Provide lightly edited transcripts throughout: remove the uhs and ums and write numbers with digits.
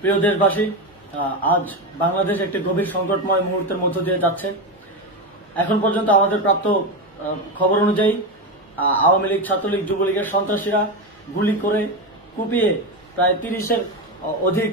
প্রিয় দেশবাসী, আজ বাংলাদেশ একটি গভীর সংকটময় মুহূর্তের মধ্য দিয়ে যাচ্ছে। এখন পর্যন্ত আমাদের প্রাপ্ত খবর অনুযায়ী আওয়ামী লীগ, ছাত্রলীগ, যুবলীগের সন্ত্রাসীরা গুলি করে কুপিয়ে প্রায় 30-এর অধিক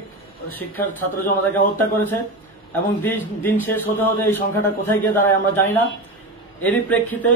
শিক্ষার ছাত্র জনতাকে হত্যা করেছে এবং দিন শেষ হতে হতে এই সংখ্যাটা কোথায় গিয়ে দাঁড়ায় আমরা জানি না। এরই প্রেক্ষিতে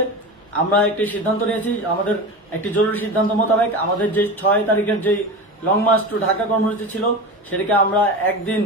আমরা একটি সিদ্ধান্ত নিয়েছি। আমাদের একটি জরুরি সিদ্ধান্ত মোতাবেক আমাদের যে 6 তারিখের যে লং মার্চ টু ঢাকা কর্মসূচি ছিল সেটিকে আমরা একদিন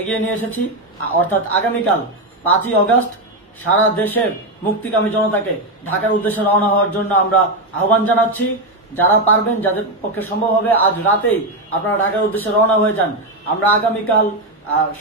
এগিয়ে নিয়ে এসেছি। অর্থাৎ আগামীকাল 5ই অগস্ট সারা দেশের মুক্তিকামী জনতাকে ঢাকার উদ্দেশ্যে রওনা হওয়ার জন্য আমরা আহ্বান জানাচ্ছি। যারা পারবেন, যাদের পক্ষে সম্ভব হবে, আজ রাতেই আপনারা ঢাকার উদ্দেশ্যে রওনা হয়ে যান। আমরা আগামীকাল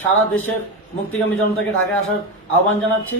সারা দেশের মুক্তিকামী জনতাকে ঢাকায় আসার আহ্বান জানাচ্ছি।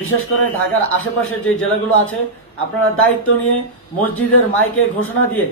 বিশেষ করে ঢাকার আশেপাশের যে জেলাগুলো আছে, আপনারা দায়িত্ব নিয়ে মসজিদের মাইকে ঘোষণা দিয়ে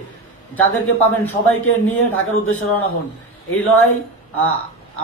যাদেরকে পাবেন সবাইকে নিয়ে ঢাকার উদ্দেশ্যে রওনা হন। এই লড়াই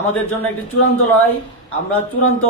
আমাদের জন্য একটি চূড়ান্ত লড়াই। আমরা চূড়ান্ত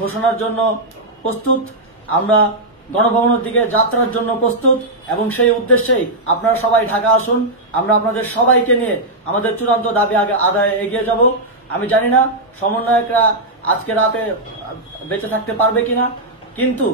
ঘোষণার জন্য প্রস্তুত। আমরা গণভবনের দিকে যাত্রার জন্য প্রস্তুত এবং সেই উদ্দেশ্যেই আপনারা সবাই ঢাকা আসুন। আমরা আপনাদের সবাইকে নিয়ে আমাদের চূড়ান্ত দাবি আদায়ে এগিয়ে যাব। আমি জানি না সমন্বয়করা আজকে রাতে বেঁচে থাকতে পারবে কিনা, কিন্তু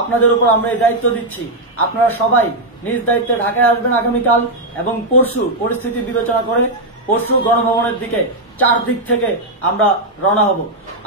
আপনাদের উপর আমরা এই দায়িত্ব দিচ্ছি। আপনারা সবাই নিজ দায়িত্বে ঢাকায় আসবেন আগামীকাল এবং পরশু পরিস্থিতি বিবেচনা করে পরশু গণভবনের দিকে 4 দিক থেকে আমরা রওনা হব।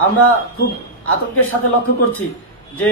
আমরা খুব আতঙ্কের সাথে লক্ষ্য করছি যে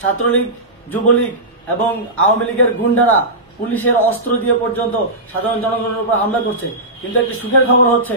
ছাত্রলীগ, যুবলীগ এবং আওয়ামী লীগের গুন্ডারা পুলিশের অস্ত্র দিয়ে পর্যন্ত সাধারণ জনগণের উপর হামলা করছে। কিন্তু একটি সুখের খবর হচ্ছে,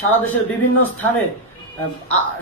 সারা দেশের বিভিন্ন স্থানে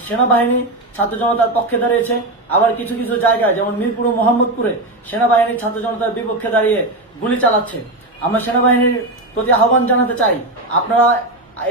সেনাবাহিনী ছাত্র জনতার পক্ষে দাঁড়িয়েছে। আবার কিছু কিছু জায়গায় যেমন মিরপুর ও মোহাম্মদপুরে সেনাবাহিনী ছাত্র জনতার বিপক্ষে দাঁড়িয়ে গুলি চালাচ্ছে। আমরা সেনাবাহিনীর প্রতি আহ্বান জানাতে চাই, আপনারা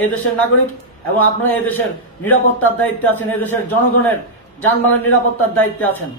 এদেশের নাগরিক এবং আপনারা এদেশের নিরাপত্তার দায়িত্বে আছেন, এদেশের জনগণের যানবাহনের নিরাপত্তার দায়িত্বে আছেন।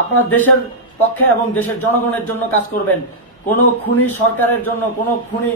আপনারা দেশের পক্ষে এবং দেশের জনগণের জন্য কাজ করবেন। কোনো খুনি সরকারের জন্য, কোনো খুনি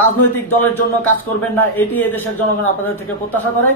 রাজনৈতিক দলের জন্য কাজ করবেন না। এটি এদেশের জনগণ আপনাদের থেকে প্রত্যাশা করে।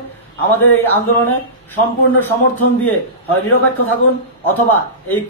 আমাদের এই আন্দোলনে সম্পূর্ণ সমর্থন দিয়ে হয় নিরপেক্ষ থাকুন, অথবা এই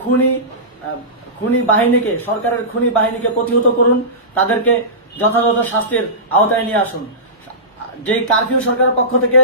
খুনি বাহিনীকে, সরকারের খুনি বাহিনীকে প্রতিহত করুন, তাদেরকে যথাযথ শাস্তির আওতায় নিয়ে আসুন। যেই কারফিউ সরকারের পক্ষ থেকে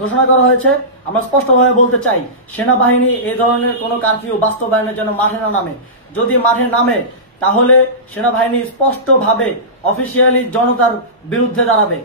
ঘোষণা করা হয়েছে, আমরা স্পষ্টভাবে বলতে চাই, সেনাবাহিনী এই ধরনের কোনো কারফিউ বাস্তবায়নের জন্য মাঠে না নামে। যদি মাঠে নামে তাহলে সেনাবাহিনী স্পষ্টভাবে অফিসিয়ালি জনতার বিরুদ্ধে দাঁড়াবে।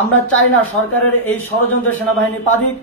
আমরা চাই না সরকারের এই ষড়যন্ত্রে সেনাবাহিনী পা দিক।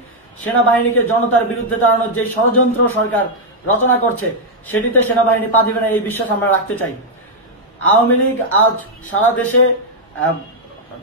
সেনাবাহিনীকে জনতার বিরুদ্ধে দাঁড়ানোর যে ষড়যন্ত্র সরকার রচনা করছে সেটিতে সেনাবাহিনী পা দিবে না, এই বিশ্বাস আমরা রাখতে চাই। আওয়ামী লীগ আজ সারা দেশে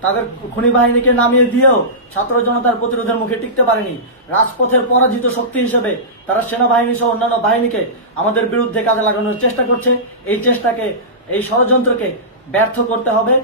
তাদের খুনি বাহিনীকে নামিয়ে দিয়েও ছাত্র জনতার প্রতিরোধের মুখে টিকতে পারেনি। রাজপথের পরাজিত শক্তি হিসেবে তারা সেনাবাহিনী সহ অন্যান্য বাহিনীকে আমাদের বিরুদ্ধে কাজে লাগানোর চেষ্টা করছে। এই চেষ্টাকে, এই ষড়যন্ত্রকে ব্যর্থ করতে হবে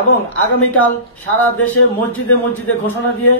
এবং আগামীকাল সারা দেশে মসজিদে মসজিদে ঘোষণা দিয়ে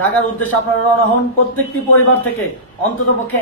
ঢাকার উদ্দেশ্যে আপনারা রওনা হন। প্রত্যেকটি পরিবার থেকে অন্ততপক্ষে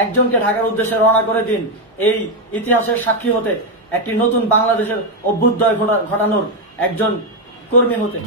একজনকে ঢাকার উদ্দেশ্যে রওনা করে দিন, এই ইতিহাসের সাক্ষী হতে, একটি নতুন বাংলাদেশের অভ্যুদয় ঘটানোর একজন কর্মী হতে।